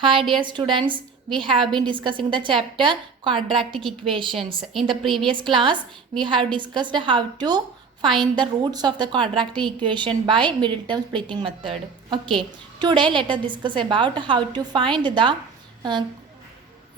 Hi dear students, we have been discussing the chapter quadratic equations. In the previous class, we have discussed how to find the roots of the quadratic equation by middle term splitting method. Okay, today let us discuss about how to find the uh,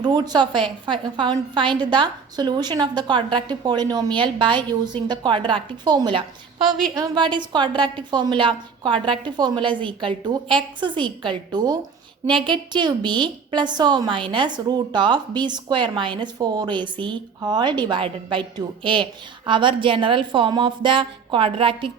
roots of a find the solution of the quadratic polynomial by using the quadratic formula. What is quadratic formula? Quadratic formula is equal to x is equal to negative b plus or minus root of b square minus 4ac all divided by 2a. Our general form of the quadratic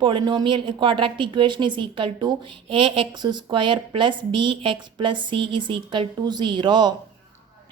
equation is equal to ax square plus bx plus c is equal to 0.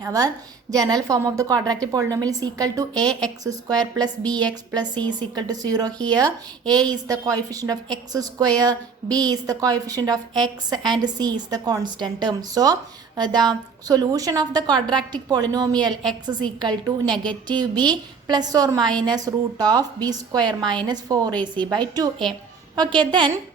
Our general form of the quadratic polynomial is equal to ax square plus bx plus c is equal to 0. Here a is the coefficient of x square, b is the coefficient of x and c is the constant term. So the solution of the quadratic polynomial x is equal to negative b plus or minus root of b square minus 4ac by 2a. Okay, then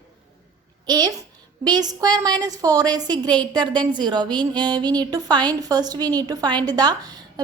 if b square minus 4ac greater than 0, we need to find the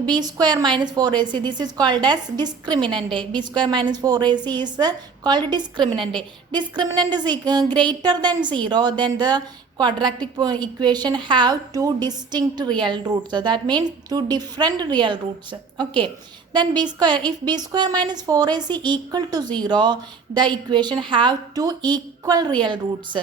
b square minus 4ac. This is called as discriminant. B square minus 4ac is called discriminant. Discriminant is greater than 0, then the quadratic equation have two distinct real roots. So that means two different real roots. Okay, then b square, if b square minus 4ac equal to 0, the equation have two equal real roots.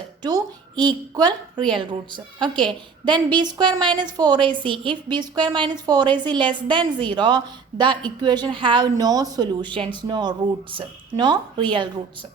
Okay, then b square minus 4ac, if b square minus 4ac less than 0, the equation have no solutions, no roots, no real roots.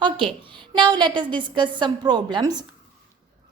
Okay, now let us discuss some problems.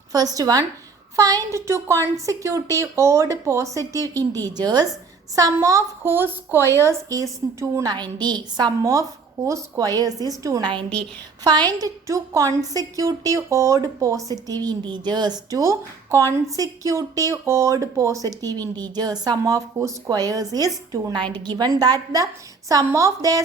First one, find two consecutive odd positive integers, sum of whose squares is 290. Sum of whose squares is 290. Find two consecutive odd positive integers. Two consecutive odd positive integers, sum of whose squares is 290. Given that the sum of their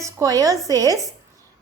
squares is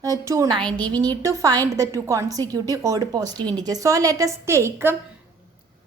290, we need to find the two consecutive odd positive integers. So let us take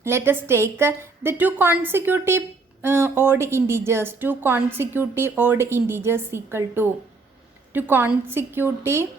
the two consecutive odd integers. Two consecutive odd integers equal to two consecutive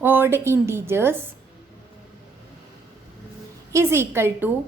odd integers is equal to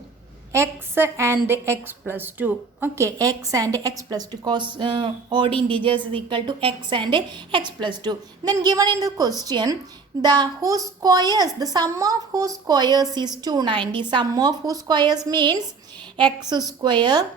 x and x plus 2. Okay, x and x plus 2, cause odd integers is equal to x and x plus 2. Then given in the question, the whose squares, the sum of whose squares is 290. Sum of whose squares means x square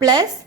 plus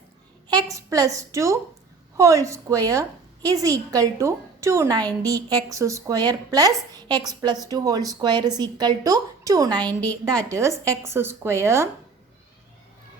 x plus 2 whole square is equal to 290. X square plus x plus 2 whole square is equal to 290. That is x square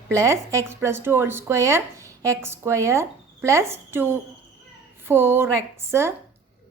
plus x plus 2 whole square, x square plus 2 4x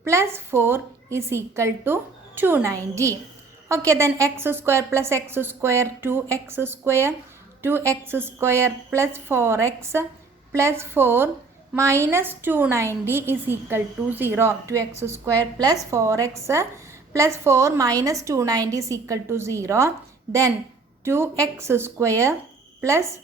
plus 4 is equal to 290. Okay, then x square plus x square 2x square, 2x square plus 4x plus 4 minus 290 is equal to 0. 2x square plus 4x plus 4 minus 290 is equal to 0. Then 2x square plus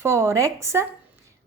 4x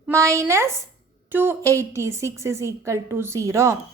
minus 286 is equal to 0.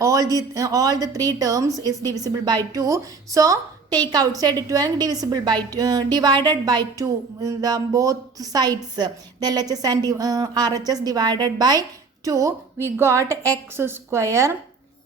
All the three terms is divisible by 2. So take outside 2 and divisible by divided by 2 the both sides. Then LHS and RHS divided by 2. We got x square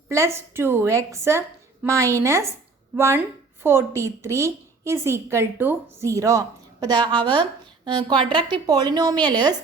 plus 2x minus 143 is equal to 0. But our quadratic polynomial is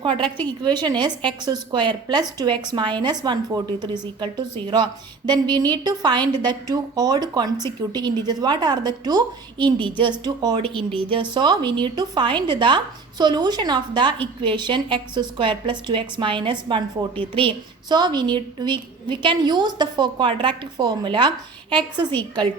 quadratic equation is x square plus 2x minus 143 is equal to 0. Then we need to find the two odd consecutive integers. What are the two integers? Two odd integers. So we need to find the solution of the equation x square plus 2x minus 143. So we can use the quadratic formula x is equal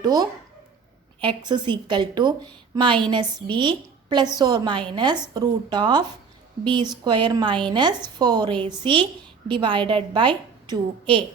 to minus b plus or minus root of b square minus 4ac divided by 2a.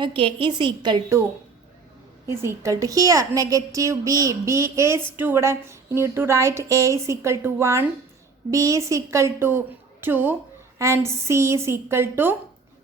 Okay, is equal to is equal to here negative b is 2. What you need to write a is equal to 1, b is equal to 2 and c is equal to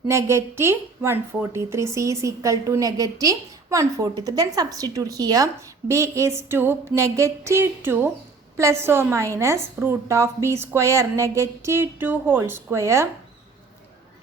negative 143. C is equal to negative 143. Then substitute here b is 2, negative 2 plus or minus root of b square negative 2 whole square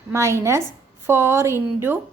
minus 4 into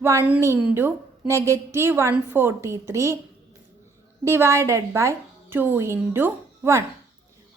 1 into negative 143 divided by 2 into 1.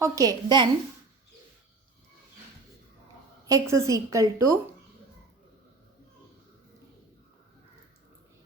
Okay, then x is equal to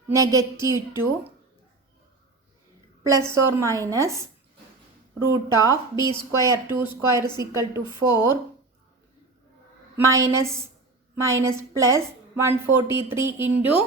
negative 2 plus or minus root of b square 2 square is equal to 4 minus plus 143 into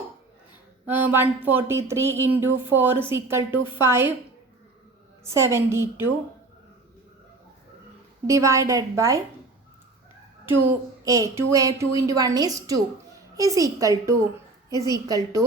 143 into 4 is equal to 572 divided by 2a 2 into 1 is 2 is equal to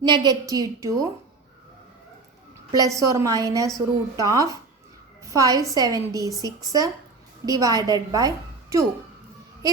negative 2 plus or minus root of 576 divided by 2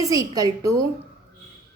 is equal to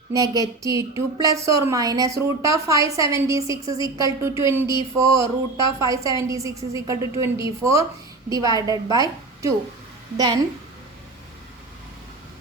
negative 2 plus or minus root of 576 is equal to 24. Root of 576 is equal to 24 divided by 2. Then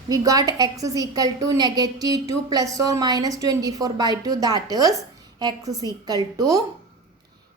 we got x is equal to negative 2 plus or minus 24 by 2, that is x is equal to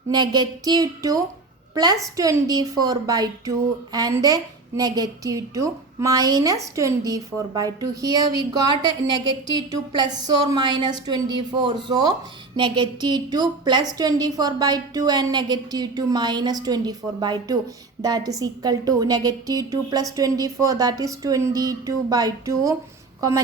negative 2 plus 24 by 2 and negative 2 minus 24 by 2. Here we got negative 2 plus or minus 24. So negative 2 plus 24 by 2 and negative 2 minus 24 by 2. That is equal to negative 2 plus 24, that is 22 by 2, comma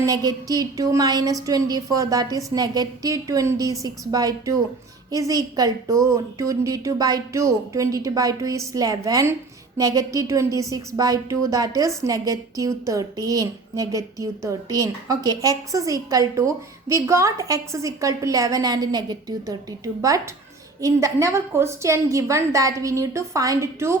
negative 2 minus 24, that is negative 26 by 2 is equal to 22 by 2. 22 by 2 is 11. Negative 26 by 2, that is negative 13. Negative 13. Okay, x is equal to, we got x is equal to 11 and negative 32. But in our question given that we need to find two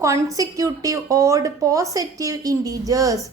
consecutive odd positive integers.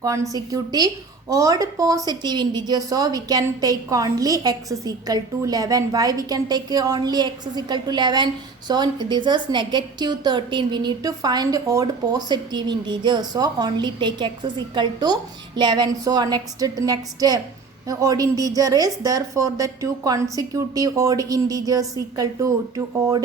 Consecutive odd positive integers, so we can take only x is equal to 11. Why we can take only x is equal to 11? So this is negative 13. We need to find odd positive integers, so only take x is equal to 11. So next odd integer is, therefore the two consecutive odd integers equal to two odd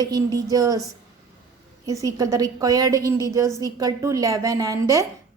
integers is equal, the required integers equal to 11 and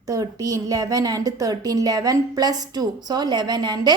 13. 11 and 13. 11 plus 2. So 11 and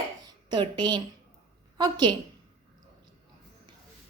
13. Okay.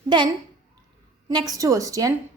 Then next question.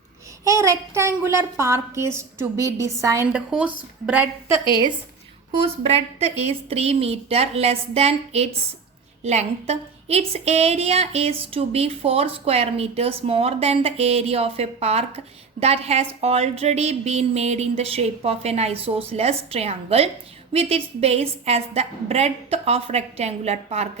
A rectangular park is to be designed whose breadth is 3 meter less than its length. Its area is to be 4 square meters more than the area of a park that has already been made in the shape of an isosceles triangle with its base as the breadth of rectangular park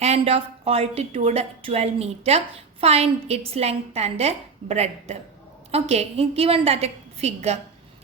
and of altitude 12 meter. Find its length and breadth. Okay, given that a figure.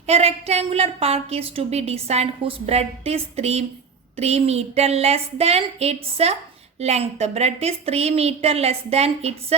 A rectangular park is to be designed whose breadth is 3 meter less than its length. Breadth is 3 meter less than its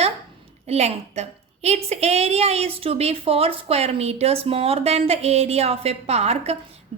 length. Its area is to be 4 square meters more than the area of a park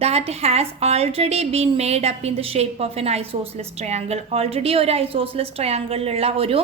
that has already been made up in the shape of an isosceles triangle. Already ഒരു isosceles triangle ഉള്ള ഒരു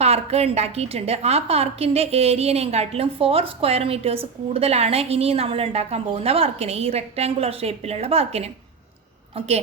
park ഉണ്ടാക്കിയിട്ടുണ്ട്. ആ പാർക്കിൻ്റെ ഏരിയനെക്കാട്ടിലും 4 square metres കൂടുതലാണ് ഇനി നമ്മൾ ഉണ്ടാക്കാൻ പോകുന്ന പാർക്കിന്, ഈ റെക്ടാങ്കുലർ ഷേപ്പിലുള്ള പാർക്കിന്. Okay,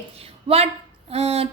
what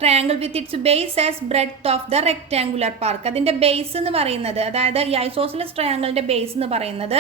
triangle with its base as breadth of the rectangular park. അതിൻ്റെ ബേസ് എന്ന് പറയുന്നത്, അതായത് ഈ ഐസോസലസ് ട്രയാങ്കിളിൻ്റെ ബേസ് എന്ന് പറയുന്നത്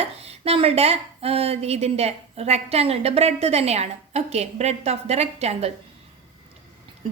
നമ്മളുടെ ഇതിൻ്റെ റെക്ടാങ്കിളിൻ്റെ ബ്രെഡ്ത്ത് തന്നെയാണ്. Okay, breadth of the rectangle.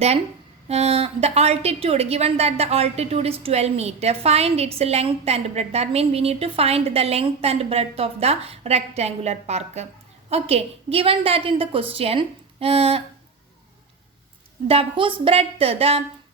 Then the altitude, given that the altitude is 12 meter, find its length and breadth. That means we need to find the length and breadth of the rectangular park. Okay, given that in the question, the whose breadth,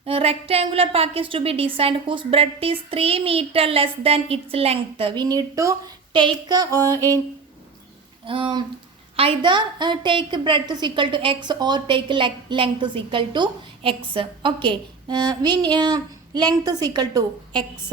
rectangular park is to be designed whose breadth is 3 meter less than its length. We need to take either take breadth is equal to x or take length is equal to x. Okay, length is equal to x.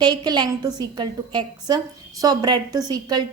Take length is equal to x. So breadth is equal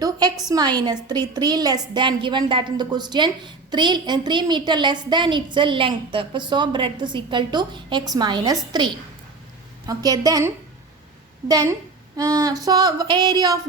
to x minus 3. 3 less than, given that in the question, 3 meter less than its length. So breadth is equal to x minus 3. Okay, then so area of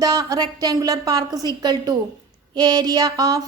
the rectangular park is equal to area of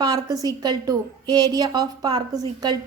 park is equal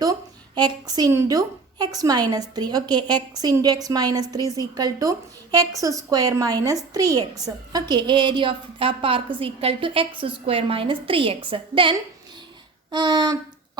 to x into x minus 3. Okay, x into x minus 3 is equal to x square minus 3x. Okay, area of the park is equal to x square minus 3x. Then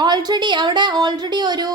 already ഒരു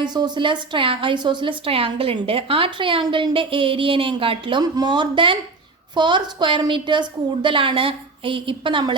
isosceles triangle ഉണ്ട്. ആ ട്രയാങ്കിളിൻ്റെ ഏരിയനെക്കാട്ടിലും more than 4 square metres കൂടുതലാണ് ഇപ്പം നമ്മൾ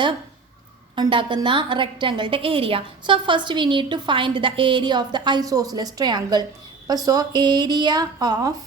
ഉണ്ടാക്കുന്ന റെക്റ്റാങ്കിളുടെ area. So first we need to find the area of the isosceles triangle. അപ്പോൾ so area of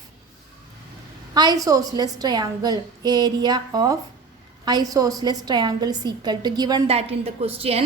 isosceles triangle is equal to, given that in the question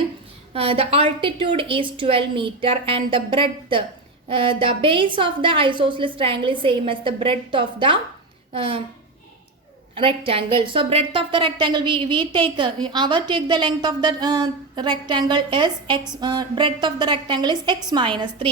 the altitude is 12 meter and the breadth, the base of the isosceles triangle is same as the breadth of the rectangle. So breadth of the rectangle, we take the length of the rectangle is x, breadth of the rectangle is x minus 3.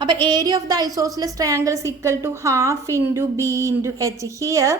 Now area of the isosceles triangle is equal to half into b into h. Here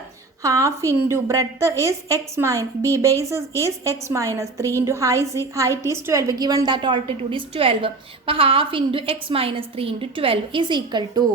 half into breadth is x minus b, basis is x minus 3 into height is 12, given that altitude is 12. But half into x minus 3 into 12 is equal to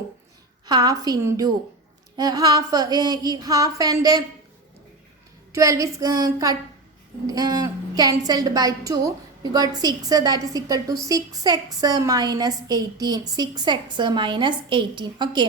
half into half and 12 is cancelled by 2. We got 6, that is equal to 6x minus 18. 6x minus 18. Okay,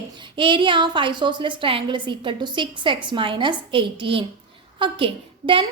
area of isosceles triangle is equal to 6x minus 18. Okay, then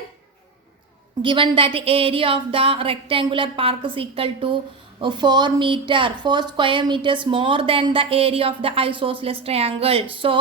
given that area of the rectangular park is equal to 4 square meters more than the area of the isosceles triangle. So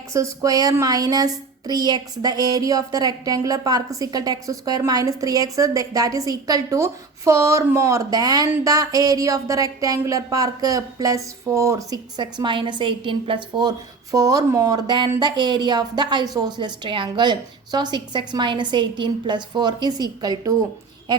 x square minus 3x, the area of the rectangular park is equal to x square minus 3x, that is equal to 4 more than the area of the rectangular park plus 4. 6x minus 18 plus 4 more than the area of the isosceles triangle. So 6x minus 18 plus 4 is equal to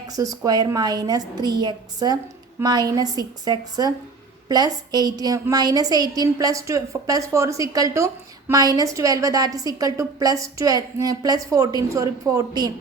x square minus 3x minus 6x plus 18 minus 18 plus 4 is equal to minus 12, that is equal to plus 14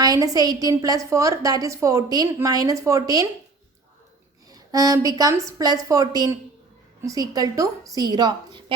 minus 18 plus 4, that is 14, minus 14 becomes plus 14 is equal to 0.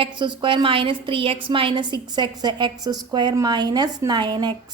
X square minus 3x minus 6x, x square minus 9x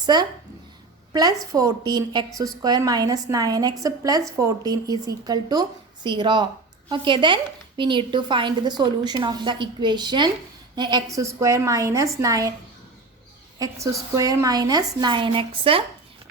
plus 14, x square minus 9x plus 14 is equal to 0. Okay, then we need to find the solution of the equation x square minus 9x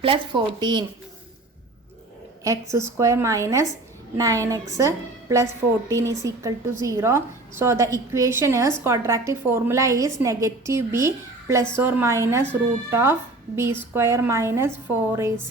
plus 14. X square minus 9x plus 14 is equal to 0. So the equation is, quadratic formula is negative b plus or minus root of b square minus 4ac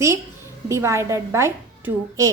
divided by 2a.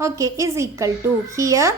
Okay, is equal to, here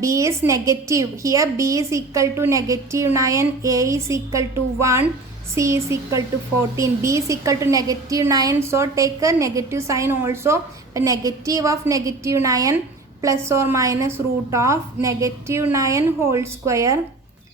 b is negative, here b is equal to negative 9, a is equal to 1, c is equal to 14, b is equal to negative 9, so take a negative sign also. The negative of negative 9 plus or minus root of negative 9 whole square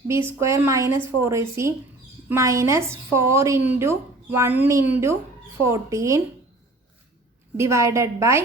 b square minus 4ac minus 4 into 1 into 14 divided by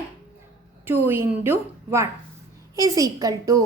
2 into 1 is equal to,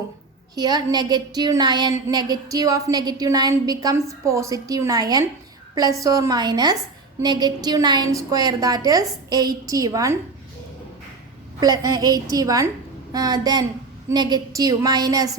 here negative 9, negative of negative 9 becomes positive 9 plus or minus negative 9 square, that is 81 plus 81, then negative minus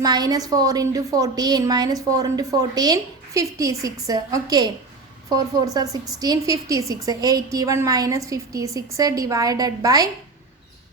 4 into 14 minus 4 into 14 56. Okay, 4 4s are 16, 56. 81 minus 56 divided by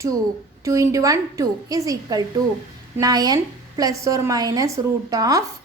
2. 2 into 1 2 is equal to 9 plus or minus root of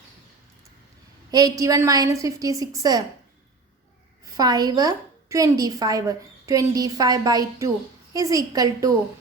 81 minus 56, 5, 25. 25 by 2 is equal to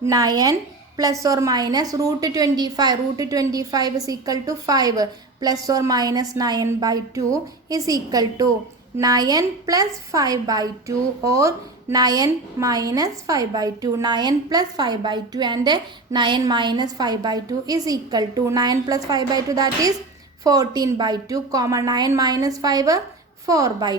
9 plus or minus root 25. Root 25 is equal to 5 plus or minus 9 by 2 is equal to 9 plus 5 by 2 or 9 minus 5 by 2. 9 plus 5 by 2 and 9 minus 5 by 2 is equal to 9 plus 5 by 2, that is 14 by 2, comma 9 minus 5, 4 by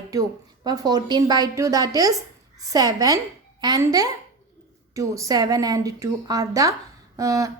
2. But 14 by 2, that is 7 and 2. 7 and 2 are the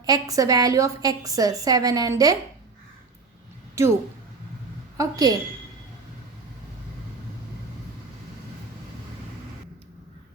x, value of x, 7 and 2. Okay.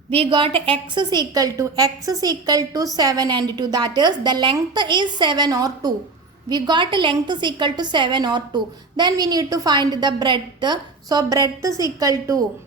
We got x is equal to 7 and 2, that is the length is 7 or 2. We got length is equal to 7 or 2. Then we need to find the breadth. So breadth is equal to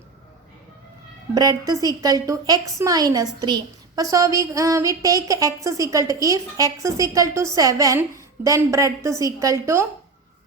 x minus 3. So we take x is equal to, if x is equal to 7, then breadth is equal to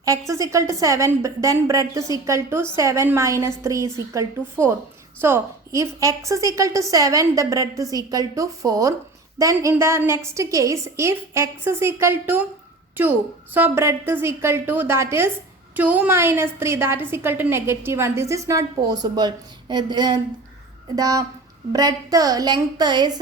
x is equal to 7, then breadth is equal to 7 minus 3 is equal to 4. So if x is equal to 7, the breadth is equal to 4. Then in the next case, if x is equal to 2, so breadth is equal to, that is 2 minus 3, that is equal to negative 1. This is not possible. The breadth, length is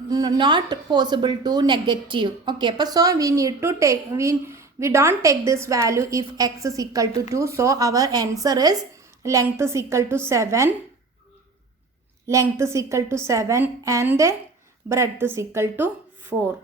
not possible to negative. Okay, so we need to take, we don't take this value if x is equal to 2. So our answer is length is equal to 7. Length is equal to 7 and breadth is equal to 4.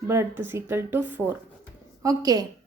Breadth is equal to 4. Okay,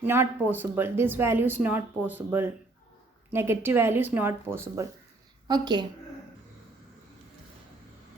not possible. This value is not possible. Negative value is not possible. Okay.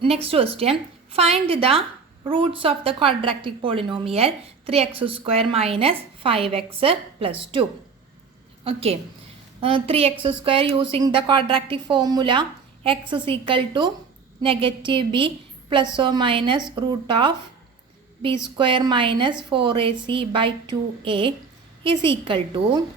Next question. Find the roots of the quadratic polynomial 3x square minus 5x plus 2. Okay. 3x square using the quadratic formula, x is equal to negative b plus or minus root of b square minus 4ac by 2a is equal to,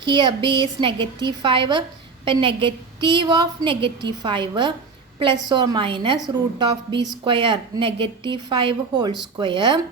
here b is negative 5, but negative of negative 5 plus or minus root of b square negative 5 whole square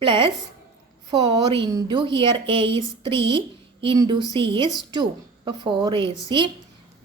plus 4 into, here a is 3 into c is 2. So 4ac,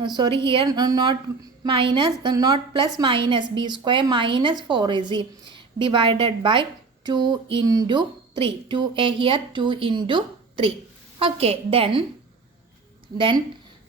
sorry, here not minus, not plus, minus b square minus 4ac divided by 2 into 3. 2a here, 2 into 3. Okay, then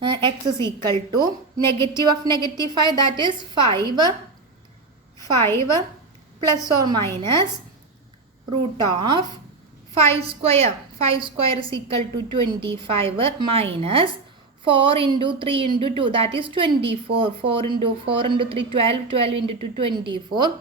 x is equal to negative of negative 5, that is 5 plus or minus root of 5 square. 5 square is equal to 25 minus 4 into 3 into 2, that is 24. 4 into 3, 12. 12 into 2, 24.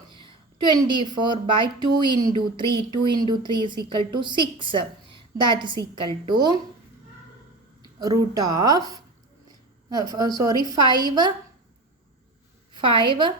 24 by 2 into 3. 2 into 3 is equal to 6. That is equal to root of 5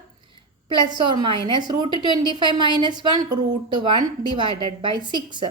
plus or minus root 25 minus 1, root 1 divided by 6.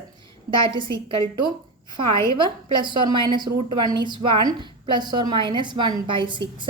That is equal to 5 plus or minus root 1 is 1 plus or minus 1 by 6.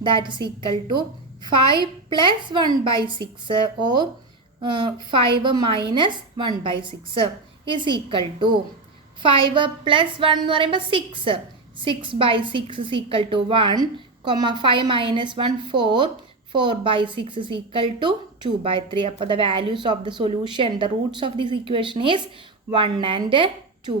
That is equal to 5 plus 1 by 6 or 5 minus 1 by 6 is equal to 5 plus 1 6. 6 by 6 is equal to 1, comma 5 minus 1 4. 4 by 6 is equal to 2 by 3. For the values of the solution, the roots of this equation is 1 and 2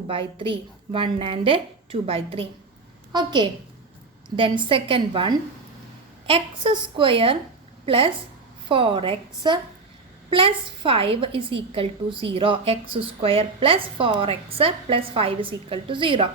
by 3. 1 and 2 by 3. Okay. Then second one, x square plus 4x plus 5 is equal to 0. X square plus 4x plus 5 is equal to 0.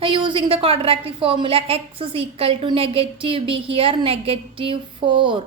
Now using the quadratic formula, x is equal to negative b, here negative 4.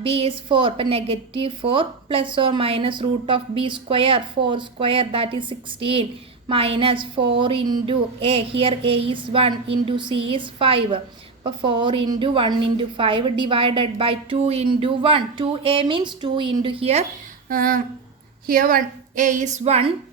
B is 4, but negative 4 plus or minus root of b square, 4 square, that is 16, minus 4 into a, here a is 1 into c is 5. But 4 into 1 into 5 divided by 2 into 1. 2a means 2 into here, here 1, a is 1,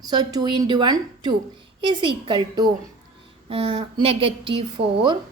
so 2 into 1, 2 is equal to negative 4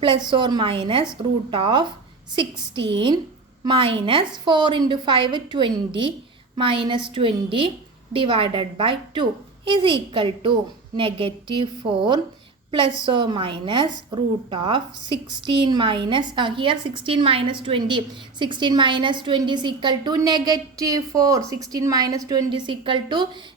plus or minus root of 16 minus 4 into 5, 20 minus 20 divided by 2 is equal to negative 4 plus or minus root of 16 minus, here 16 minus 20. 16 minus 20 is equal to negative 4. 16 minus 20 is equal to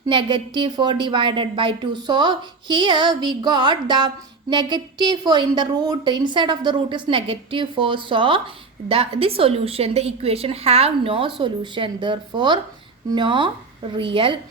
negative 4 divided by 2. So, here we got the negative 4 in the root. Inside of the root is negative 4. So, the solution, the equation have no solution. Therefore, no real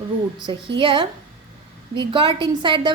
roots. Here we got inside the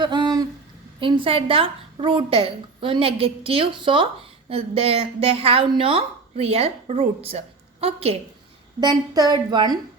root negative, so they have no real roots. Okay, then third one,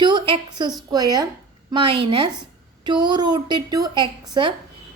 2x square minus 2 root 2x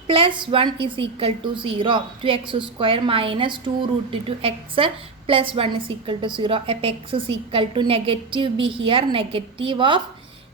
plus 1 is equal to 0. 2x square minus 2 root 2x plus 1 is equal to 0. If x is equal to negative, be here negative of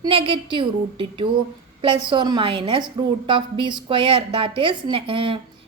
negative root 2 plus or minus root of b square, that is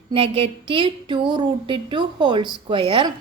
negative 2 root 2 whole square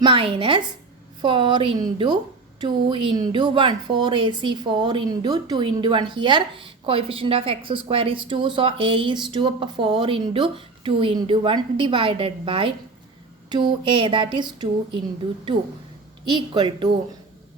minus 4 into 2 into 1. 4ac 4 into 2 into 1. Here coefficient of x square is 2, so a is 2, 4 into 2 into 1 divided by 2a, that is 2 into 2 equal to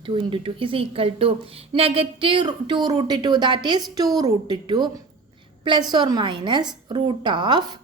2 into 2 is equal to negative 2 root 2, that is 2 root 2 plus or minus root of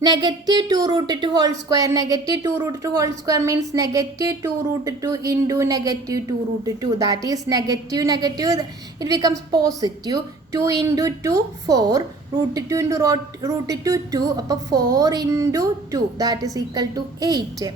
negative 2 root 2 whole square. Negative 2 root 2 whole square means negative 2 root 2 into negative 2 root 2, that is negative, it becomes positive. 2 into 2 4, root 2 into root 2 2, up 4 into 2, that is equal to 8.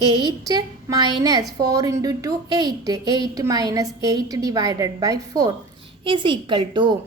8 minus 4 into 2, 8. 8 minus 8 divided by 4 is equal to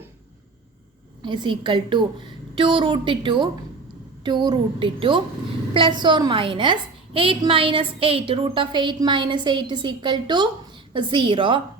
2 root 2 plus or minus 8 minus 8. Root of 8 minus 8 is equal to 0.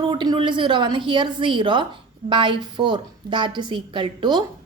Root into 0 and here 0 by 4, that is equal to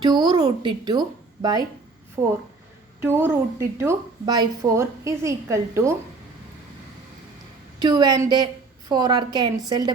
2 root 2 by 4. 2 root 2 by 4 is equal to 2 and 4 are cancelled.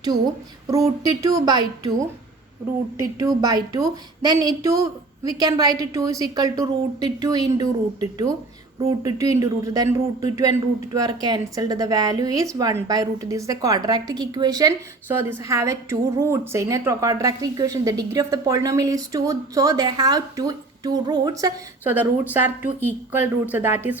2 root 2 by 2, root 2 by 2, then 2 we can write 2 is equal to root 2 into root 2, root 2 into root, then root 2 and root 2 are cancelled. The value is 1 by root. This is the quadratic equation. So this have a 2 roots. In a quadratic equation, the degree of the polynomial is 2. So they have two roots. So the roots are 2 equal roots. So that is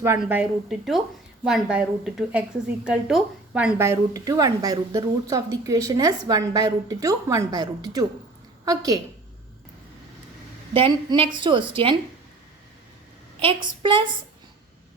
1 by root 2, 1 by root 2. X is equal to 1 by root 2, 1 by root. The roots of the equation is 1 by root 2, 1 by root 2. Okay. Then next question. X plus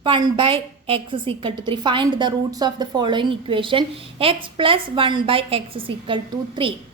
1 by x is equal to 3. Find the roots of the following equation. X plus 1 by x is equal to 3.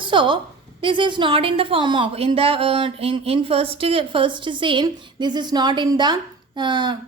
So this is not in the form of in first scene. This is not in the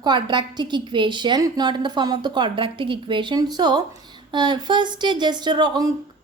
quadratic equation, not in the form of the quadratic equation. So first just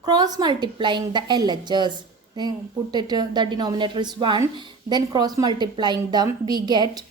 cross multiplying the LHS. Then put it the denominator is 1. Then cross multiplying them, we get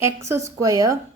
x square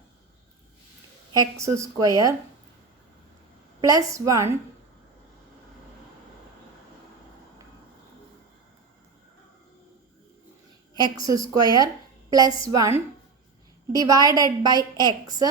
plus 1 x square plus 1 divided by x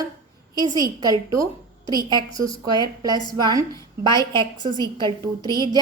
is equal to 3x square plus 1 by x is equal to 3.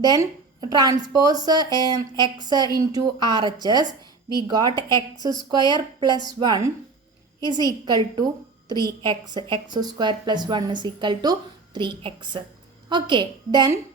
Then transpose x into RHS. We got x square plus 1 is equal to 3x. X square plus 1 is equal to 3x. Okay. Then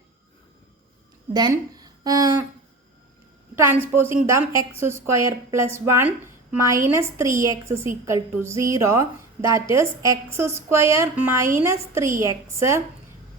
transposing them, x square plus 1 minus 3x is equal to 0. That is x square minus 3x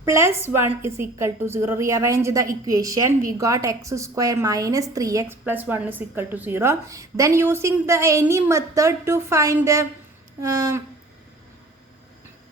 plus 1 is equal to 0. Rearrange the equation. We got x square minus 3x plus 1 is equal to 0. Then using the any method to find the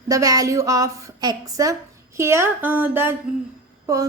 value of x. Here the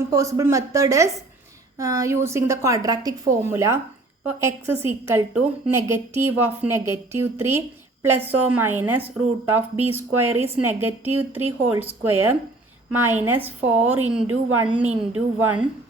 possible method is using the quadratic formula. So x is equal to negative of negative 3 plus or minus root of b square is negative 3 whole square minus 4 into 1 into 1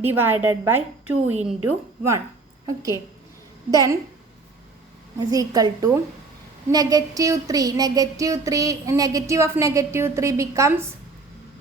divided by 2 into 1. Okay. Then is equal to negative 3. Negative of negative 3 becomes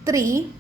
3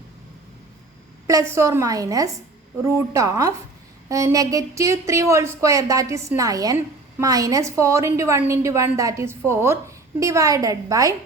plus or minus root of negative 3 whole square, that is 9, minus 4 into 1 that is 4 divided by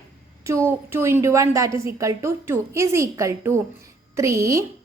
2 into 1 that is equal to 2 is equal to 3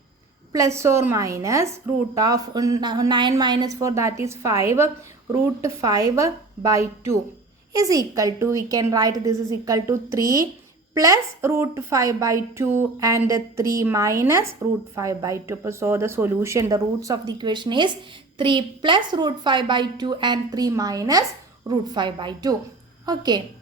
plus or minus root of 9 minus 4 that is 5 root 5 by 2 is equal to, we can write this is equal to 3 plus root 5 by 2 and 3 minus root 5 by 2. So the solution, the roots of the equation is 3 plus root 5 by 2 and 3 minus root 5 by 2. Okay.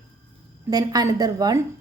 Then another one.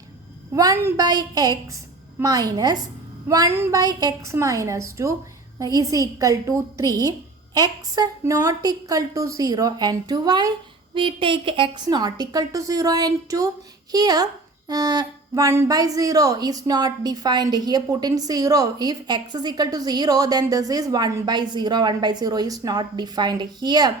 1 by x minus 1 by x minus 2 is equal to 3. X not equal to 0 and 2. Why we take x not equal to 0 and 2? Here 1 by 0 is not defined. Here put in 0. If x is equal to 0, then this is 1 by 0. 1 by 0 is not defined. Here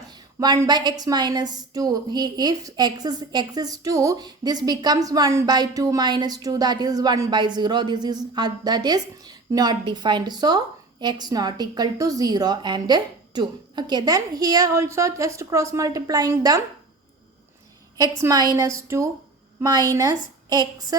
1 by x minus 2. If x is 2, this becomes 1 by 2 minus 2, that is 1 by 0. This is that is not defined. So x not equal to 0 and 2. Okay, then here also just cross multiplying them. X minus 2 minus x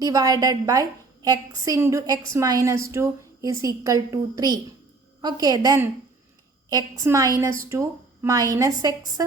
divided by x into x minus 2 is equal to 3. Okay, then x minus 2 minus x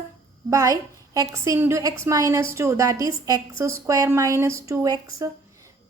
by x into x minus 2, that is x square minus 2x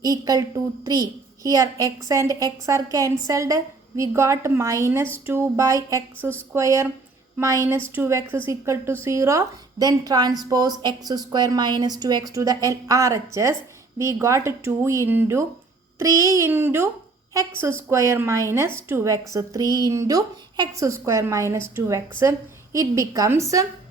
equal to 3. Here x and x are cancelled. We got minus 2 by x square minus 2x is equal to 0. Then transpose x square minus 2x to the RHS. We got 2 into 3 into x square minus 2x. 3 into x square minus 2x. It becomes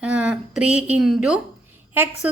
3 into x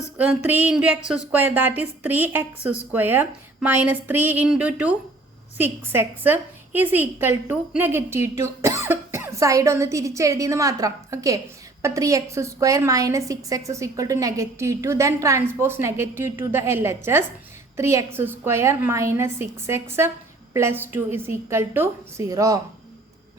square, that is 3x square minus 3 into 2 6x is equal to negative 2. Side on the തിരിച്ചെഴുതിയെന്ന് മാത്രം. Okay. But 3x square minus 6x is equal to negative 2. Then transpose negative to the LHS. 3x square minus 6x plus 2 is equal to 0.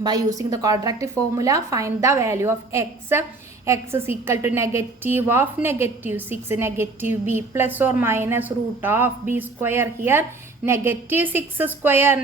By using the quadratic formula, find the value of x. X is equal to negative of negative 6 negative b plus or minus root of b square. Here negative 6 square,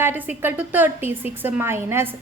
that is equal to 36 minus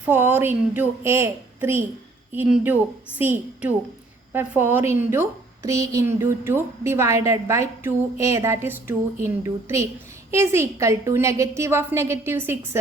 4 into a 3 into c 2 by 4 into 3 into 2 divided by 2a, that is 2 into 3 is equal to negative of negative 6,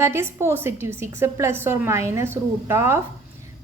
that is positive 6 plus or minus root of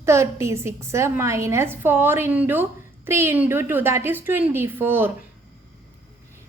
36 minus 4 into 3 into 2, that is 24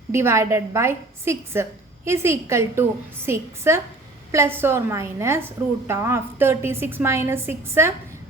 divided by 6 is equal to 6 plus or minus root of 36 minus 6,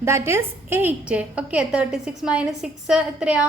that is 8. Okay, 36 minus 6 എത്രയാ?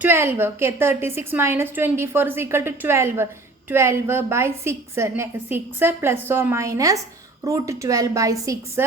12. Okay, 36 minus 24 is equal to 12. 12 by 6. 6 plus or minus root 12 by 6.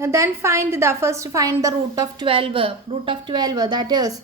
And then find the root of 12. Root of 12, that is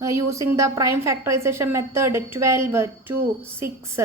using the prime factorization method. 12, 2, 6,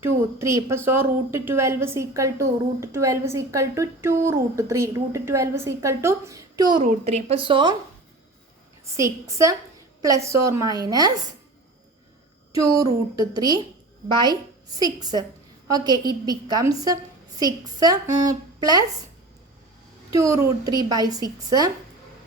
2, 3. So root 12 is equal to 2 root 3. Root 12 is equal to 2 root 3. So 6 plus or minus 2 root 3 by 6. Okay, it becomes 6 plus 2 root 3 by 6.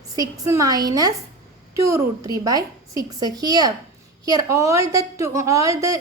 6 minus 2 root 3 by 6. Here here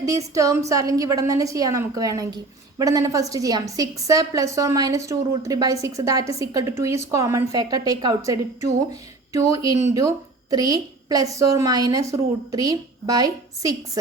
these terms അല്ലെങ്കിൽ ഇവിടെ തന്നെ ചെയ്യാം നമുക്ക് വേണമെങ്കിൽ. ഇവിടെ തന്നെ first ചെയ്യാം. 6 plus or minus 2 root 3 by 6 that is equal to 2 is common factor. Take out side 2 into 3 plus or minus root 3 by 6.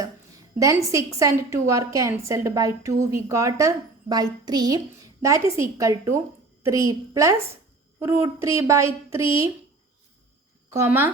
Then 6 and 2 are cancelled. By 2 we got by 3 that is equal to 3 plus root 3 by 3 comma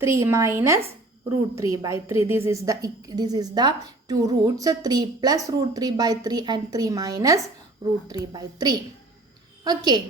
3 minus root 3 by 3. This is the two roots, 3 plus root 3 by 3 and 3 minus root 3 by 3. Okay.